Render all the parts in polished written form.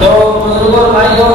تو بزرگوں بھائیوں،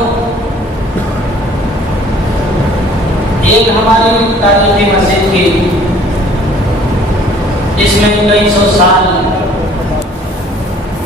ایک ہماری تاریخی مسجد تھی جس میں کئی سو سال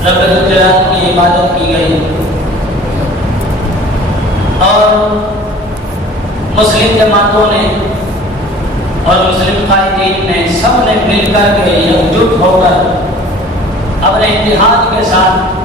رب الجلال کی عبادت کی گئی، اور مسلم جماعتوں نے اور مسلم قائدین نے سب نے مل کر کے یکجٹ ہو کر اپنے اتحاد کے ساتھ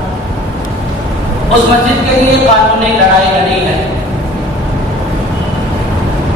اس مسجد کے لیے قانونی لڑائی لڑی ہے۔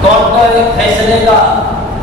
کورٹ کے فیصلے کا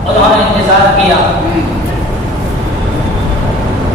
انہوں نے انتظار کیا۔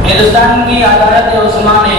ہندوستان کی عدالت عظمیٰ نے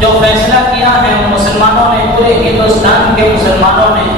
جو فیصلہ کیا ہے، مسلمانوں نے، پورے ہندوستان کے مسلمانوں نے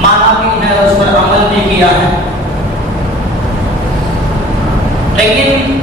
مانا بھی ہے اور اس پر عمل بھی کیا ہے، لیکن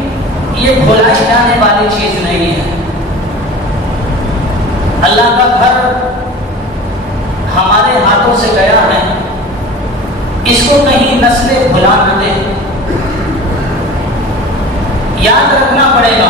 یہ بھلائی جانے والی چیز نہیں ہے۔ اللہ کا گھر ہمارے ہاتھوں سے گیا ہے، اس کو کہیں نسلیں بھلا نہ دیں۔ یاد رکھنا پڑے گا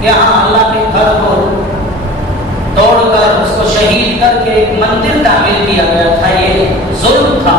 کہ ہاں اللہ کے گھر کو توڑ کر اس کو شہید کر کے ایک مندر تعمیر کیا گیا تھا، یہ ظلم تھا۔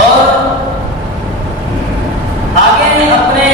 اور آگے اپنے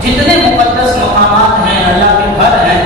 جتنے مقدس مقامات ہیں، اللہ کے گھر ہیں،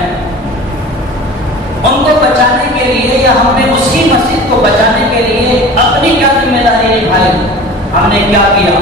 ان کو بچانے کے لیے، یا ہم نے اسی مسجد کو بچانے کے لیے اپنی کیا ذمہ داری نبھائی، ہم نے کیا کیا،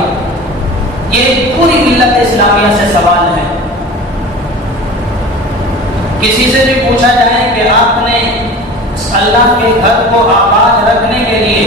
یہ پوری ملت اسلامیہ سے سوال ہے۔ کسی سے بھی پوچھا جائے کہ آپ نے اللہ کے گھر کو آباد رکھنے کے لیے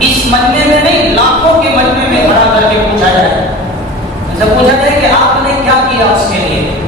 اس مجمع میں نہیں، لاکھوں کے مجمع میں کھڑا کر کے پوچھا جائے، اسے پوچھا جائے کہ آپ نے کیا کیا اس کے لیے،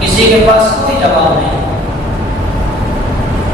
کسی کے پاس کوئی جواب نہیں۔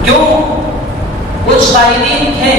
کیوں؟ کچھ قائدین تھے،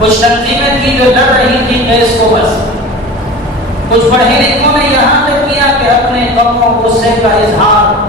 کچھ تنظیمیں تھیں جو لڑ رہی تھی کیس کو، بس کچھ پڑھے لکھوں نے یہاں تک کیا کہ اپنے غم و غصے کا اظہار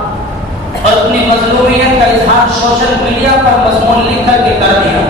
اور اپنی مظلومیت کا اظہار سوشل میڈیا پر مضمون لکھ کر کے کر دیا،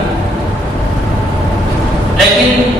لیکن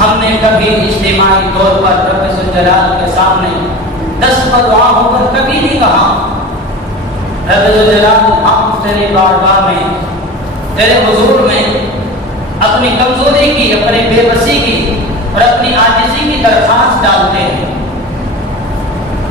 ہم نے کبھی اجتماعی طور پر رب ذوالجلال کے سامنے دست بدعا ہو کر کبھی نہیں کہا رب ذوالجلال ہم تیرے بارگاہ میں، تیرے حضور میں اپنی کمزوری کی، اپنی بے بسی کی اور اپنی عاجزی کی درخواست ڈالتے ہیں۔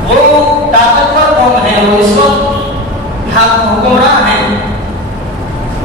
وہ طاقتور قوم ہے، وہ اس وقت حکمراں ہیں،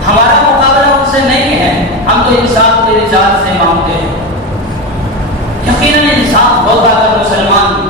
ہمارا مقابلہ ان سے نہیں ہے، ہم تو انصاف تیری ذات سے مانگتے ہیں۔ یقیناً انصاف ہوگا اگر مسلمان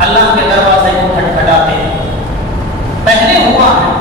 اللہ کے دروازے کو کھٹکھٹاتے ہیں، پہلے ہوا ہے،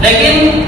لیکن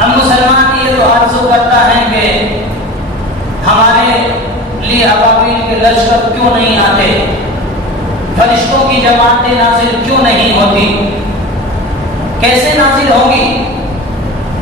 ہم مسلمان یہ تو آرزو کرتا ہے کہ ہمارے لیے ابابیل کے لشکر کیوں نہیں آتے، فرشتوں کی جماعتیں نازل کیوں نہیں ہوتی، کیسے نازل ہوگی،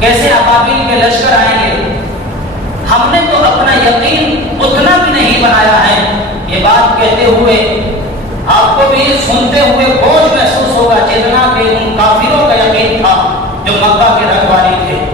کیسے ابابیل کے لشکر آئیں گے؟ ہم نے تو اپنا یقین اتنا بھی نہیں بنایا ہے۔ یہ بات کہتے ہوئے آپ کو بھی سنتے ہوئے بوجھ محسوس ہوگا جتنا کہ ان کافروں کا یقین تھا جو مکہ کے رکھوالی تھے۔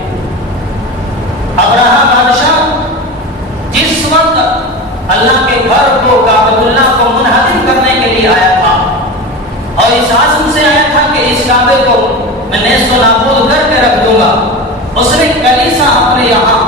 ابراہیم بادشاہ جس وقت اللہ کے گھر کو، کعبۃ اللہ کو منہدم کرنے کے لیے آیا تھا، اور اس عزم سے آیا تھا کہ اس کعبے کو میں نیست و نابود کر کے رکھ دوں گا، اس نے کلیسا اپنے یہاں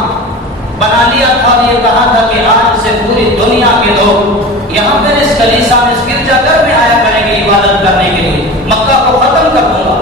بنا لیا تھا اور یہ کہا تھا کہ آج سے پوری دنیا کے لوگ یہاں پر اس کلیسا میں، اس گرجا گھر میں آیا کریں گے عبادت کرنے کے لیے، مکہ کو ختم کر دوں گا۔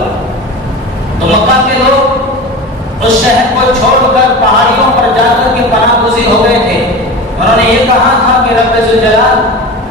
تو مکہ کے لوگ اس شہر کو چھوڑ کر پہاڑیوں پر جا کر کے پناہ گزین ہو گئے تھے۔ انہوں نے یہ کہا تھا کہ رب ذوالجلال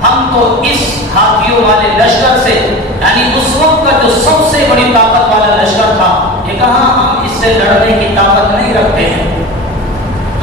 ہم تو اس ہاتھیوں والے لشکر سے، یعنی اس وقت کا جو سب سے بڑی طاقت والا لشکر تھا، یہ کہا ہم اس سے لڑنے کی طاقت نہیں رکھتے ہیں،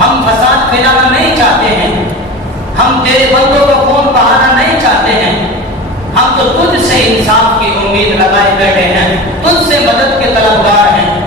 ہم فساد پھیلانا نہیں چاہتے ہیں، ہم تیرے بندوں کا خون بہانا نہیں چاہتے ہیں، ہم تو تجھ سے انصاف کی امید لگائے بیٹھے ہیں، تجھ سے مدد کے طلبگار ہیں۔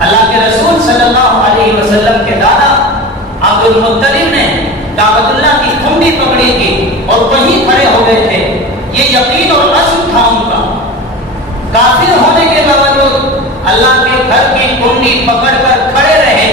اللہ کے رسول صلی اللہ علیہ وسلم کے دادا عبد المطلب نے کعبۃ اللہ کی کنڈی پکڑی تھی اور وہیں کھڑے ہو گئے تھے، یہ یقین اور عزم تھا ان کا۔ کافر ہونے کے باوجود اللہ کے گھر کی کنڈی پکڑ کر کھڑے رہے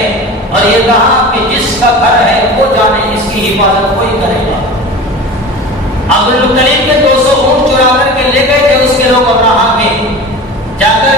اور یہ کہا کہ جس کا گھر ہے وہ جانے اس کی حفاظت کوئی کرے گا۔ عبد المطلب کے 200 اونٹ چرا کر کے لے گئے تھے اس کے لوگ ابراہیم میں، جا کر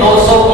200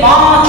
5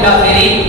بالکافرین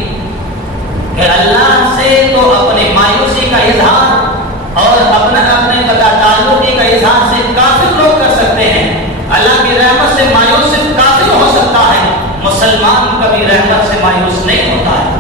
کہ اللہ سے تو اپنی مایوسی کا اظہار اور اپنے تعلقی کا اظہار سے کافر لوگ کر سکتے ہیں. اللہ کی رحمت سے مایوس صرف کافر ہو سکتا ہے، مسلمان کبھی رحمت سے مایوس نہیں ہوتا ہے.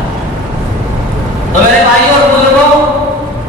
تو میرے بھائیوں اور بزرگوں،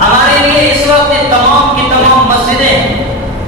ہمارے لیے اس وقت تمام کی تمام مسجدیں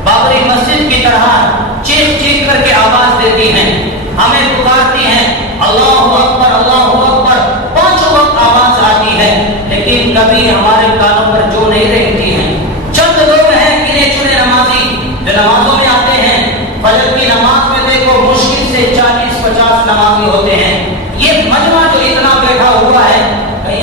بابری مسجد کی طرح چیخ چیخ کر کے آواز دیتی ہیں، ہمیں پکارتی ہیں اللہ اکبر اللہ اکبر، پانچوں وقت آواز آتی ہے، لیکن کبھی ہمارے کانوں پر جو نہیں رہتی ہیں. چند لوگ ہیں گنے چنے نمازی جو نمازوں میں آتے ہیں، فجر کی نماز میں دیکھو مشکل سے 40-50 نمازی ہوتے ہیں. یہ مجمع جو اتنا بیٹھا ہوا ہے، کئی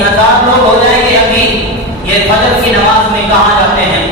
ہزار لوگ ہو جائیں گے ابھی، یہ فجر کی نماز میں کہاں جاتے ہیں؟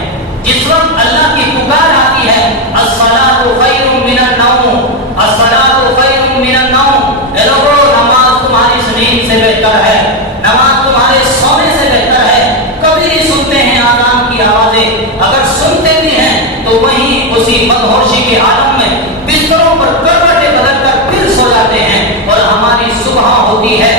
جس وقت اللہ کی پکار آتی ہے الصلاۃ خیر من النوم، الصلاۃ خیر من النوم، اے لوگو نماز تمہاری نیند سے بہتر ہے، نماز تمہارے سونے سے بہتر ہے. کبھی نہیں سنتے ہیں آذان کی آوازیں، اگر سنتے بھی ہیں تو وہیں اسی مدہوشی کے عالم میں بستروں پر کروٹیں بدل کر پھر سو جاتے ہیں. اور ہماری صبح ہوتی ہے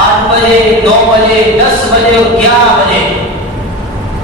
8 بجے 9 بجے 10 بجے اور 11 بجے،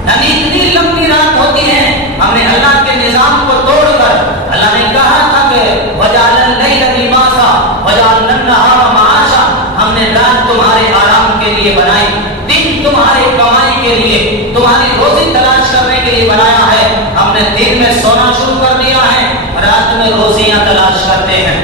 یعنی اتنی لمبی رات ہوتی ہے. ہم نے اللہ کے نظام کو توڑ کر، اللہ نے کہا تھا کہ وَجَعَلَ اللَّيْلَ لِبَاسًا وَجَعَلْنَا النَّهَارَ مَعَاشًا، ہم نے رات تمہارے آرام کے لیے بنائی، دن تمہارے کمائی کے لیے، تمہاری روزی تلاش کرنے کے لیے بنایا ہے. ہم نے دن میں سونا شروع کر دیا ہے، رات میں روزیاں تلاش کرتے ہیں،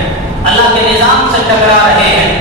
اللہ کے نظام سے ٹکرا رہے ہیں،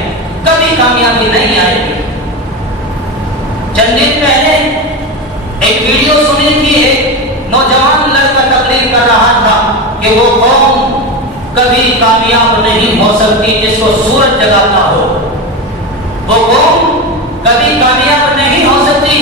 کبھی کامیابی نہیں آئے گی. چند دن پہلے ایک ویڈیو سنی تھی، ایک نوجوان لڑکا تقریر کر رہا تھا کہ وہ قوم کبھی کامیاب نہیں ہو سکتی جس کو سورج جگاتا ہو، وہ قوم کبھی کامیاب نہیں ہو سکتی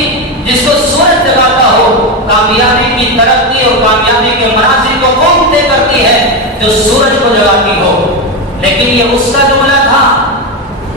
جس کو سورج جگاتا ہو. کامیابی کی ترقی اور کامیابی کے مناظر کو قوم طے کرتی ہے جو سورج کو جگاتی ہو. لیکن یہ اس کا جملہ تھا،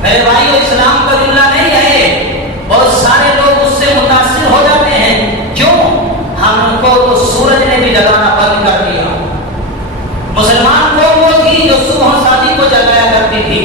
میرے بھائیو، اسلام کا جملہ نہیں ہے. بہت سارے لوگ اس سے متاثر ہو جاتے ہیں، کیوں؟ ہم کو تو سورج نے بھی جگانا بند کر دیا. مسلمان قوم وہ تھی جو صبح صادق کو جگایا کرتی تھی،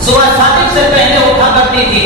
صبح صادق سے پہلے اٹھا کرتی تھی،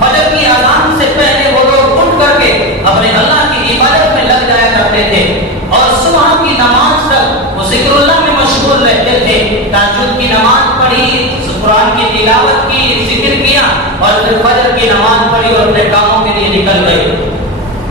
فجر کی اذان سے پہلے وہ لوگ اٹھ کر کے اپنے اللہ کی عبادت میں لگ جایا کرتے تھے، اور صبح کی نماز تک وہ ذکر اللہ میں مشغول رہتے تھے. تہجد کی نماز پڑھی، قرآن کی تلاوت کی، ذکر کیا، اور پھر فجر کی نماز پڑھی اور اپنے کاموں کے لیے نکل گئے.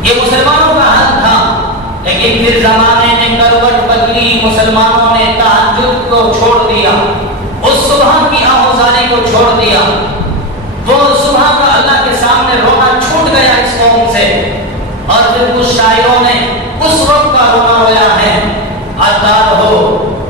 یہ مسلمانوں کا حل تھا. لیکن پھر زمانے نے کروٹ بدلی، مسلمانوں نے تہجد کو چھوڑ دیا، اس صبح کی آہوزاری کو چھوڑ دیا. وہ صبح کا اللہ کے سامنے رونا چھوٹ گیا اس قوم سے. اور پھر کچھ شاعروں نے اس وقت کا رونا رویا ہے. عطار ہو،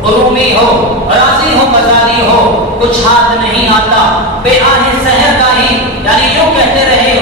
رومی ہو، رازی ہو، بازاری ہو، کچھ ہاتھ نہیں آتا، بے آہ سحر گاہی، یعنی یوں کہتے رہے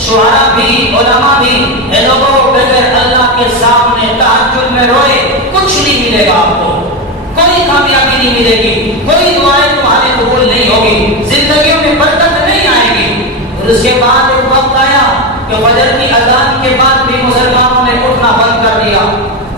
شعراء بھی، علماء بھی، اے لوگوں بغیر اللہ کے سامنے تہجد میں روئے کچھ نہیں ملے گا آپ کو، کوئی کامیابی نہیں ملے گی، کوئی دعائیں تمہاری قبول نہیں ہوگی، زندگیوں میں برکت نہیں آئے گی. اور اس کے بعد ایک وقت آیا کہ فجر کی اذان کے بعد بھی مسلمانوں نے اٹھنا بند کر دیا.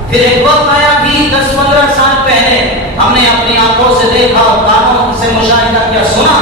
پھر ایک وقت آیا بھی 10-15 سال پہلے ہم نے اپنی آنکھوں سے دیکھا اور کانوں سے مشاہدہ کیا، سنا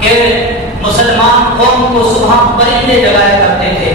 کہ مسلمان قوم کو صبح پرندے جگایا کرتے تھے.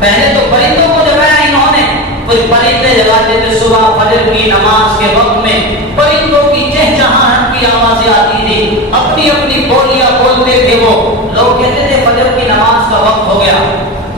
پہلے تو پرندوں کو جگایا انہوں نے، پھر پرندے جگاتے تھے. صبح فجر کی نماز کے وقت میں پرندوں کی چہچہاہٹ کی آوازیں آتی تھی، اپنی اپنی بولیاں بولتے تھے. وہ لوگ کہتے تھے فجر کی نماز کا وقت ہو گیا.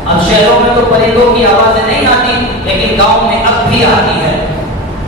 اب شہروں میں تو پرندوں کی آوازیں نہیں آتی، لیکن گاؤں میں اب بھی آتی ہے.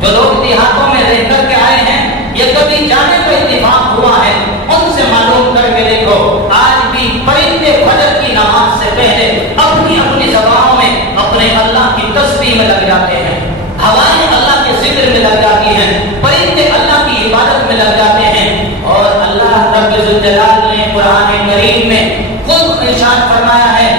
جو لوگ دیہاتوں میں رہ کر کے آئے ہیں، یہ کبھی جانے کا اتفاق ہوا ہے، ان سے معلوم کر کے دیکھو، آج بھی پرندے فجر کی نماز سے پہلے اپنی اپنی زبانوں میں اپنے اللہ کی تسبیح میں لگ جاتے ہیں، ہوائیں اللہ کے ذکر میں لگ جاتی ہیں، پرندے اللہ کی عبادت میں لگ جاتے ہیں. اور اللہ رب ذوالجلال نے قرآن کریم میں خود ارشاد فرمایا ہے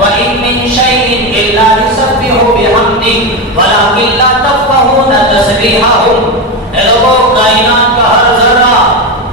وَإِن مِّن شَيْءٍ إِلَّا يُسَبِّحُ بِحَمْدِهِ وَلَٰكِن لَّا تَفْقَهُونَ تَسْبِيحَهُمْ. اے لوگوں، کائنات کا ہر ذرہ،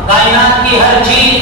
کائنات کی ہر چیز،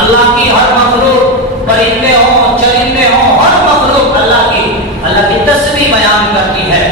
اللہ کی ہر مخلوق، پرندے ہوں چرندے ہوں، ہر مخلوق اللہ کی تسبیح بیان کرتی ہے،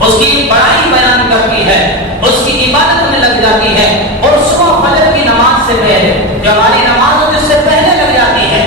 اس کی بڑائی بیان کرتی ہے، اس کی عبادت میں لگ جاتی ہے. اور صبح فجر کی نماز سے پہلے جو ہماری نماز ہوتی ہے اس سے پہلے لگ جاتی ہے.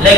لیکن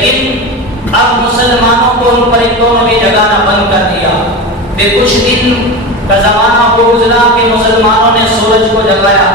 پھر کچھ دن کا زمانہ وہ گزرا کہ مسلمانوں نے سورج کو جگایا،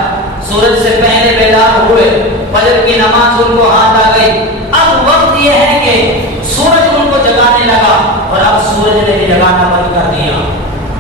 سورج سے پہلے بیدار ہوئے، فجر کی نماز ان کو ہاتھ آ گئی۔ اب وقت یہ ہے کہ سورج ان کو جگانے لگا اور اب سورج نے بھی جگانا بند کر دیا۔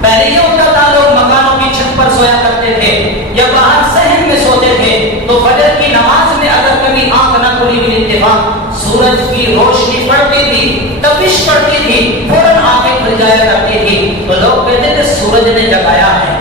پہلے یہ ہوتا تھا لوگ مکانوں کی چھت پر سویا کرتے تھے یا باہر صحن میں سوتے تھے، تو فجر کی نماز میں اگر کبھی آنکھ نہ کھلی ہوئی اتفاق سورج کی روشنی پڑتی تھی، تپش پڑتی تھی، فوراً آنکھیں کھل جایا کرتی تھی، تو لوگ کہتے تھے سورج نے جگایا ہے۔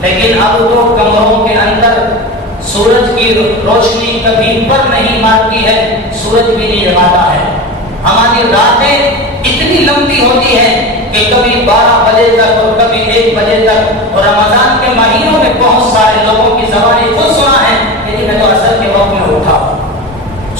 لیکن اب تو کمروں کے اندر سورج کی روشنی کبھی پر نہیں مارتی ہے، سورج بھی نہیں جگاتا ہے۔ ہماری راتیں اتنی لمبی ہوتی ہیں کہ کبھی 12 بجے تک اور کبھی 1 بجے تک، اور رمضان کے مہینوں میں بہت سارے لوگوں کی زبانیں خود سنا ہے کہ میں تو عصر کے وقت میں اٹھا،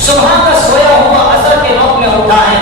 صبح کا سویا ہوا عصر کے وقت میں اٹھا ہے۔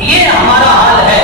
یہ ہمارا حال ہے۔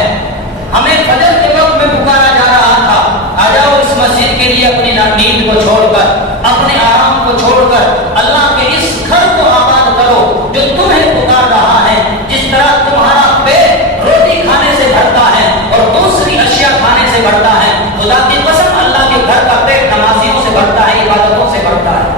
ہمیں فجر کے وقت میں پکارا جا رہا تھا، آ جاؤ اس مسجد کے لیے اپنی نیند کو چھوڑ کر، اپنے آرام کو چھوڑ کر اللہ کے اس گھر کو آباد کرو جو تمہیں پکار رہا ہے۔ جس طرح تمہارا پیٹ روٹی کھانے سے بھرتا ہے اور دوسری اشیاء کھانے سے بھرتا ہے، خدا کی قسم اللہ کے گھر کا پیٹ نمازیوں سے بھرتا ہے، عبادتوں سے بھرتا ہے۔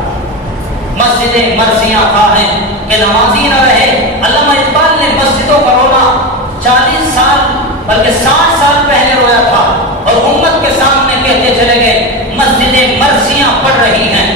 مسجدیں مرثیاں خواہیں کہ نمازی نہ رہے۔ علامہ اقبال نے مسجدوں کا رونا 40 سال بلکہ 60 سال پہلے رویا تھا اور امت کے سامنے کہتے چلے گئے مسجدیں مرثیاں پڑھ رہی ہیں۔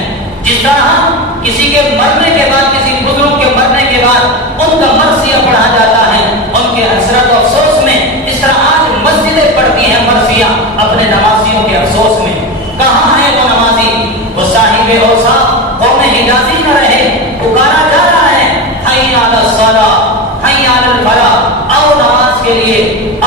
جس طرح کسی کے مرنے کے بعد، کسی بزرگ کے مرنے کے بعد ان کا مرثیہ پڑھا جاتا ہے ان کے حسرت و افسوس میں، اس طرح آج مسجدیں پڑھتی ہیں مرثیہ اپنے نمازیوں کے افسوس میں۔ کہاں ہے وہ نمازی، وہ صاحب اوصاف قوم حجازی نہ رہے؟ پکارا جا رہا ہے حی علی الصلاۃ، حی علی الفلاح، آؤ نماز کے لیے،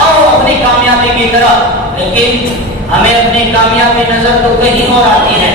آؤ اپنی کامیابی کی طرف۔ لیکن ہمیں اپنی کامیابی نظر تو کہیں اور آتی ہے،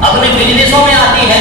اپنے بزنسوں میں آتی ہے،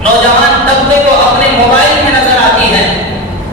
نوجوان طبقے کو اپنے موبائل میں نظر آتی ہے،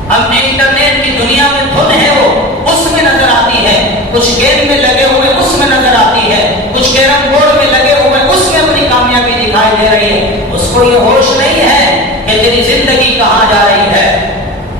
ہم انٹرنیٹ کی دنیا میں دھن ہے وہ اس میں نظر آتی ہے، کچھ گیم میں لگے ہوئے اس میں نظر آتی ہے، کچھ کیرم بورڈ میں لگے ہوئے اس میں اپنی کامیابی دکھائی دے رہی ہے۔ اس کو یہ ہوش نہیں ہے کہ تیری زندگی کہاں جا رہی ہے،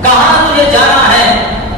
کہاں تجھے جانا ہے۔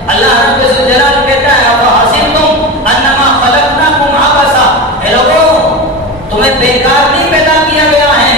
اللہ رب الجلال کہتا ہے افحسبتم انما خلقناکم عبثا، اے لوگوں تمہیں بیکار نہیں پیدا کیا گیا ہے،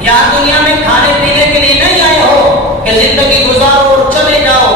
یہاں دنیا میں کھانے پینے کے لیے نہیں آئے ہو کہ زندگی گزارو اور چلے جاؤ،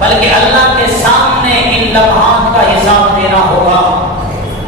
بلکہ اللہ کے سامنے ان لمحات کا حساب دینا ہوگا۔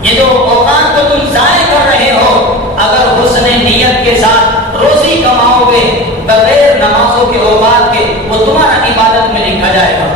یہ جو اوقات کو تم ضائع کر رہے ہو، اگر حسن نیت کے ساتھ روزی کماؤ گے بغیر نمازوں کے اوقات کے، وہ تمہارا عبادت میں لکھا جائے گا۔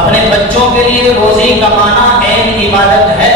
اپنے بچوں کے لیے روزی کمانا عین عبادت ہے،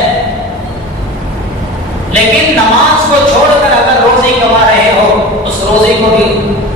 لیکن نماز کو چھوڑ کر اگر روزی کما رہے ہو اس روزی کو بھی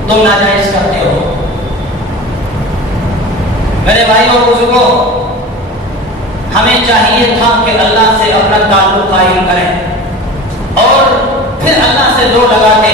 تم ناجائز کرتے ہو۔ میرے بھائی اور بزرگوں، ہمیں چاہیے تھا کہ اللہ سے اپنا تعلق قائم کریں اور پھر اللہ سے جو لگاتے،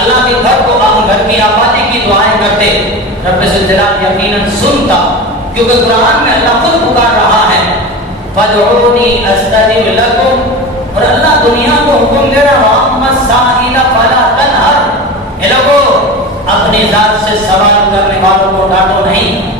اللہ کے گھر کو گھر کی آبادی کی دعائیں کرتے، رب ذوالجلال یقیناً سنتا، کیونکہ قرآن میں اللہ خود پکار رہا ہے فَادْعُونِي أَسْتَجِبْ لَكُمْ، اور اللہ دنیا کو حکم دے رہا وَأَمَّا السَّائِلَ فَلَا تَنْهَرْ، اے لوگوں اپنی ذات سے سوال کرنے والوں کو ڈانٹو نہیں،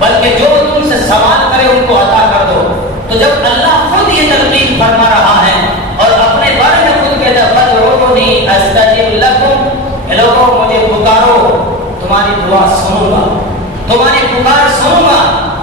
بلکہ جو تم سے سوال کرے ان کو عطا کر دو۔ تو جب اللہ خود یہ تلقین فرما رہا ہے اور اپنے بارے میں خود کہتا ہے فَادْعُونِي أَسْتَجِبْ لَكُمْ، اے لوگوں مجھے پکارو تمہاری دعا سنوں گا، تمہاری پکار سنوں گا،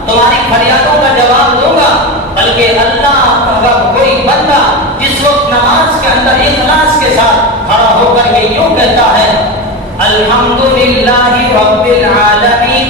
تمہاری فریادوں کا جواب دوں گا۔ بلکہ اللہ کا کوئی بندہ جس وقت نماز کے اندر اخلاص کے ساتھ کھڑا ہو کر کے یوں کہتا ہے الحمدللہ رب العالمین،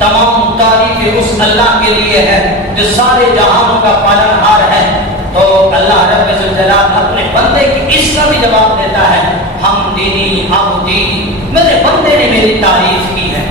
تمام تعریف اس اللہ کے لیے ہے جو سارے جہانوں کا پالنہار ہے، تو اللہ رب الجلال اپنے بندے کی اس کا بھی جواب دیتا ہے حمدنی عبدی، میرے بندے نے میری تعریف کی ہے،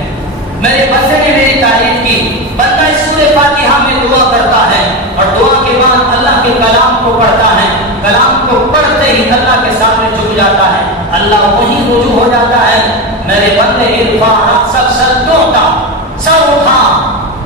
میرے بندے نے میری تعریف کی۔ بندہ اس سورہ فاتحہ میں دعا کرتا ہے اور دعا کے بعد اللہ کے کلام کو پڑھتا ہے، کلام کو پڑھتے ہی اللہ کے سامنے جھک جاتا ہے، اللہ وہیں رجوع ہو جاتا ہے میرے بندے ارفع رأسک، سر اٹھا،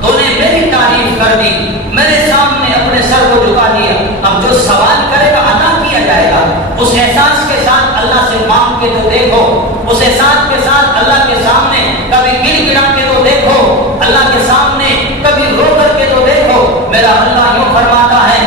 تو نے میری تعریف کر دی، میرے سامنے اپنے سر کو جھکا دیا، اب جو سوال کرے گا عطا کیا جائے گا۔ اس احساس کے ساتھ اللہ سے مانگ کے تو دیکھو، اس احساس کے ساتھ اللہ کے سامنے کبھی گر گرا کے تو دیکھو، اللہ کے سامنے کبھی رو کر کے تو دیکھو۔ میرا اللہ یوں فرماتا ہے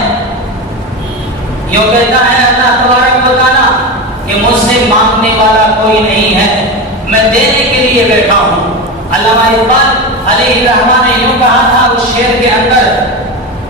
بیٹھا ہوں۔ علامہ اقبال علیہ الرحمہ نے یوں کہا تھا اس شعر کے اندر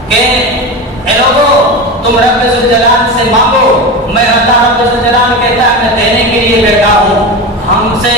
کہ اے لوگو تم رب ذوالجلال سے مانگو، میں عطا رب ذوالجلال کہتا ہے میں دینے کے لیے بیٹھا ہوں۔ ہم سے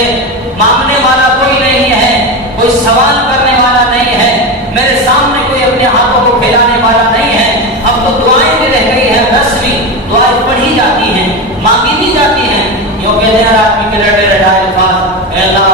مانگنے والا کوئی نہیں ہے، کوئی سوال کرنے والا نہیں ہے، میرے سامنے کوئی اپنے ہاتھوں کو پھیلانے والا نہیں ہے۔ اب تو دعائیں بھی رہ گئی ہیں، رسمی دعائیں پڑھی جاتی ہیں، مانگی بھی جاتی ہیں۔ یوں کہتے ہیں آدمی کے رٹے رٹائے الفاظ، اے اللہ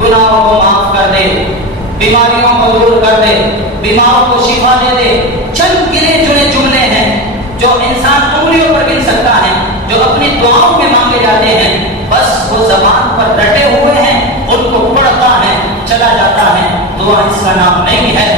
گناہوں کو معاف کر دے، بیماریوں کو دور کر دے، بیماروں کو شفا دے دے۔ چند گنے چنے جملے ہیں جو انسان انگلیوں پر گن سکتا ہے، جو اپنی دعاؤں میں مانگے جاتے ہیں، بس وہ زبان پر رٹے ہوئے ہیں، ان کو پڑھتا ہے چلا جاتا ہے۔ دعا اس کا نام نہیں ہے،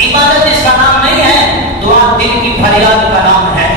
عبادت اس کا نام نہیں ہے، دعا دل کی فریاد کا نام ہے۔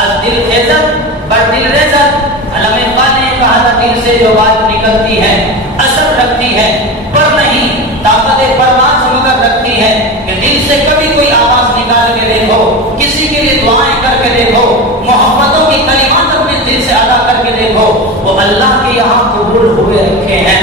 از دل خیزت بر دل ریزت، علامہ اقبال نے کہا تھا دل سے جو بات نکلتی ہے اثر رکھتی ہے، پر نہیں طاقت پرواز مگر رکھتی ہے کہ دل سے کبھی کوئی آواز نکال کے دیکھو، کسی کے لیے دعائیں کر کے دیکھو، محبتوں کی کلمات اپنے دل سے ادا کر کے دیکھو، وہ اللہ کے یہاں قبول ہوئے رکھے ہیں۔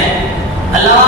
اللہ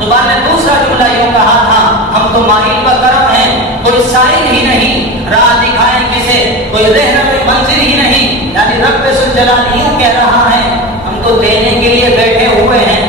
زبان نے دوسرا جملہ یوں کہا تھا، ہم تو ماہر و کرم ہیں، کوئی سائل ہی نہیں، راہ دکھائیں کسے، کوئی رہنما منزل ہی نہیں۔ یعنی رب ذوالجلال یوں کہہ رہا ہے ہم تو دینے کے لیے بیٹھے ہوئے ہیں۔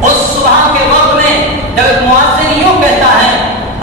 اس صبح کے وقت میں جب مؤذن یوں کہتا ہے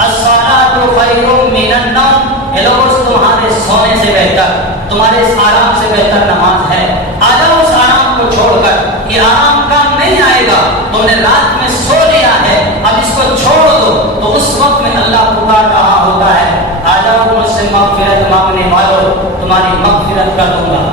الصلاۃ خیر من النوم، اے لوگو تمہارے سونے سے بہتر، تمہارے اس آرام سے بہتر نماز ہے۔ آ جاؤ اس آرام کو چھوڑ کر، یہ آرام کام نہیں آئے گا، تم نے رات میں سو لیا ہے، اب اس کو چھوڑ دو۔ تو اس وقت میں اللہ پکار رہا ہوتا ہے آ جاؤ مجھ سے مغفرت مانگنے والوں، تمہاری مغفرت کر دوں گا۔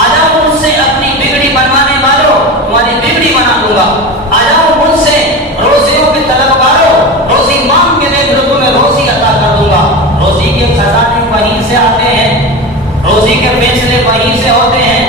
آ جاؤ مجھ سے اپنی بگڑی بنوانے والوں، تمہاری بگڑی بنا دوں گا۔ آ جاؤ مجھ سے روزیوں کے طلبگاروں، روزی مانگ کے دیکھ لو تمہیں روزی عطا کر دوں گا۔ روزی کے خزانے وہیں سے آتے ہیں، روزی کے فیصلے وہیں سے ہوتے ہیں۔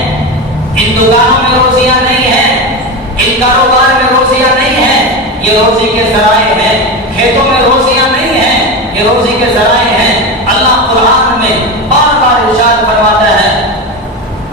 ان دکانوں میں روزیاں نہیں ہیں، ان کاروبار میں روزیاں نہیں ہیں، یہ روزی کے ذرائع ہیں۔ کھیتوں میں روزیاں نہیں ہیں، یہ روزی کے ذرائع ہیں۔ اللہ قرآن میں بار بار ارشاد فرماتا ہے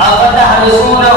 افتحرسونہ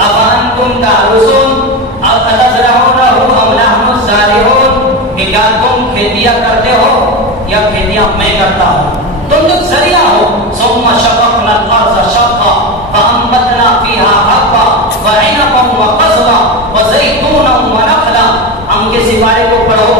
افانتم تحرسون افتزرعونہ ام نحن الزارعون، کہ کیا تم کھیتیاں کرتے ہو یا کھیتیاں میں کرتا ہوں؟ تم لوگ ذریعہ ہو۔ ثم شققنا الارض شقا فانبتنا فیہا حبا وعنبا وقضبا وزیتونا ونخلا۔ ہم کے سپارے کو پڑھو،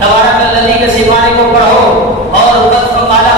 تبارک الذی کے سپارے کو پڑھو، اور قال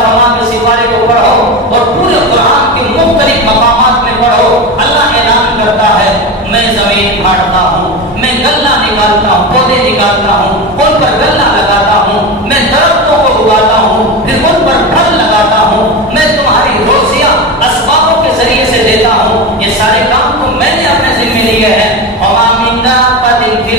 فما کے سپارے کو پڑھو، اور پورے قرآن کے مختلف مقامات میں پڑھو۔ اللہ اعلان کرتا ہے میں زمین پھاڑتا ہوں، میں غلہ نکالتا ہوں، پودے نکالتا ہوں، ان پر غلہ لگاتا ہوں، میں درختوں کو اگاتا ہوں، پھر ان پر پھل لگاتا ہوں، میں تمہاری روزیاں اسبابوں کے ذریعے سے دیتا ہوں۔ یہ سارے کام تو میں نے اپنے ذمہ لیے ہیں۔ وما من دابۃ فی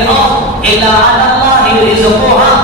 الارض الا علی اللہ رزقها،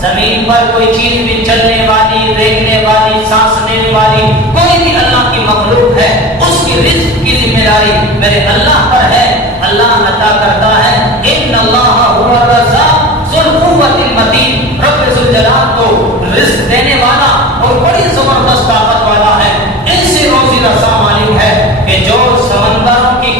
زمین پر کوئی چیز بھی چلنے والی، ریگنے والی، سانس لینے والی، کوئی بھی اللہ کی مخلوق ہے، اس کی رزق کی ذمہ داری میرے اللہ پر ہے۔ اللہ عطا کرتا ہے، ان اللہ هو الرزاق ذو القوۃ المتین، رب ذوالجلال کو رزق دینے والا اور بڑی زبردست طاقت والا ہے، ان سے روزی رساں مالک ہے کہ جو سمندروں کی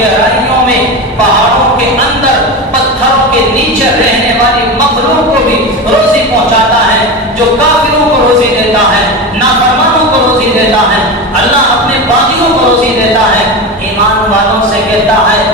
گہرائیوں میں، پہاڑوں کے اندر، پتھروں کے نیچے رہنے والی مخلوق کو بھی روزی پہنچاتا ہے، جو کافروں کو روزی دیتا ہے، نافرمانوں کو روزی دیتا ہے، اللہ اپنے باغیوں کو روزی دیتا ہے۔ ایمان والوں سے کہتا ہے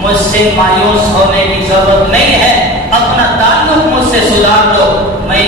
مجھ سے مایوس ہونے کی ضرورت نہیں ہے، اپنا تعلق مجھ سے سدھار دو، میں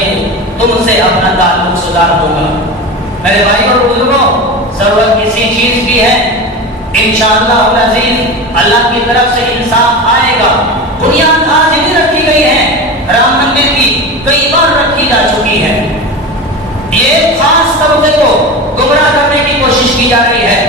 تم سے اپنا تعلق سدھار دوں گا۔ میرے بھائیوں اور بزرگوں، ضرورت کسی چیز کی ہے انشاءاللہ العزیز اللہ کی طرف سے انصاف آئے گا۔ بنیاد آج بھی رکھی گئی ہے، رام مندر کی کئی بار رکھی جا چکی ہے، یہ خاص طبقے کو گمراہ کرنے کی کوشش کی جا رہی ہے۔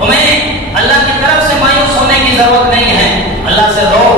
ہمیں اللہ کی طرف سے مایوس ہونے کی ضرورت نہیں ہے، اللہ سے رو،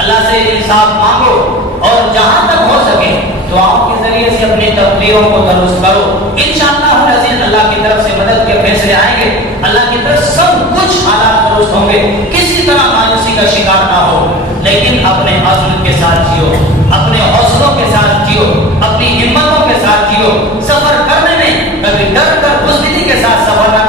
اللہ سے انصاف مانگو، اور جہاں تک ہو سکے دعاؤں کے ذریعے سے اپنی تقریروں کو درست کرو۔ انشاءاللہ العزیز اللہ کی طرف سے مدد کے فیصلے آئیں گے، اللہ کی طرف سب کچھ حالات درست ہوں گے، کسی طرح مایوسی کا شکار نہ ہو، لیکن اپنے عزم کے ساتھ جیو، اپنے حوصلوں کے ساتھ جیو، اپنی ہمتوں کے ساتھ جیو۔ سفر کرنے میں کبھی ڈر کر بزدلی کے ساتھ سفر نہ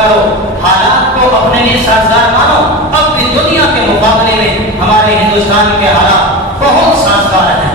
کرو، حالات کو اپنے لیے سازگار مانو۔ اب بھی دنیا کے مقابلے میں ہمارے ہندوستان کے حالات بہت سازگار ہیں،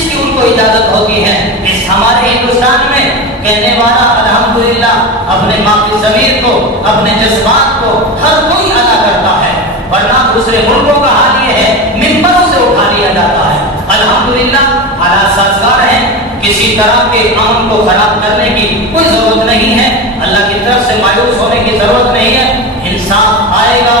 اپنے جذبات کو ہر کوئی ادا کرتا ہے، ورنہ دوسرے ملکوں کا حال یہ ہے منبروں سے اٹھا لیا جاتا ہے۔ الحمدللہ حالات سازگار ہیں، کسی طرح کے امن کو خراب کرنے کی کوئی ضرورت نہیں ہے، اللہ کی طرف سے مایوس ہونے کی ضرورت نہیں ہے۔ انصاف آئے گا،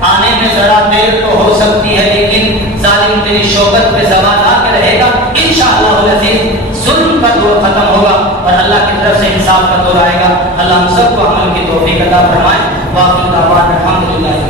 آنے میں ذرا دیر تو ہو سکتی ہے، لیکن ظالم تیری شوکت پہ زوال آ کے رہے گا انشاءاللہ العزیز۔ ظلم کا دور ختم ہوگا اور اللہ کی طرف سے انصاف کا دور آئے گا۔ اللہ ہم سب کو عمل کی توفیق عطا فرمائے۔ واقعی دعوانا الحمدللہ۔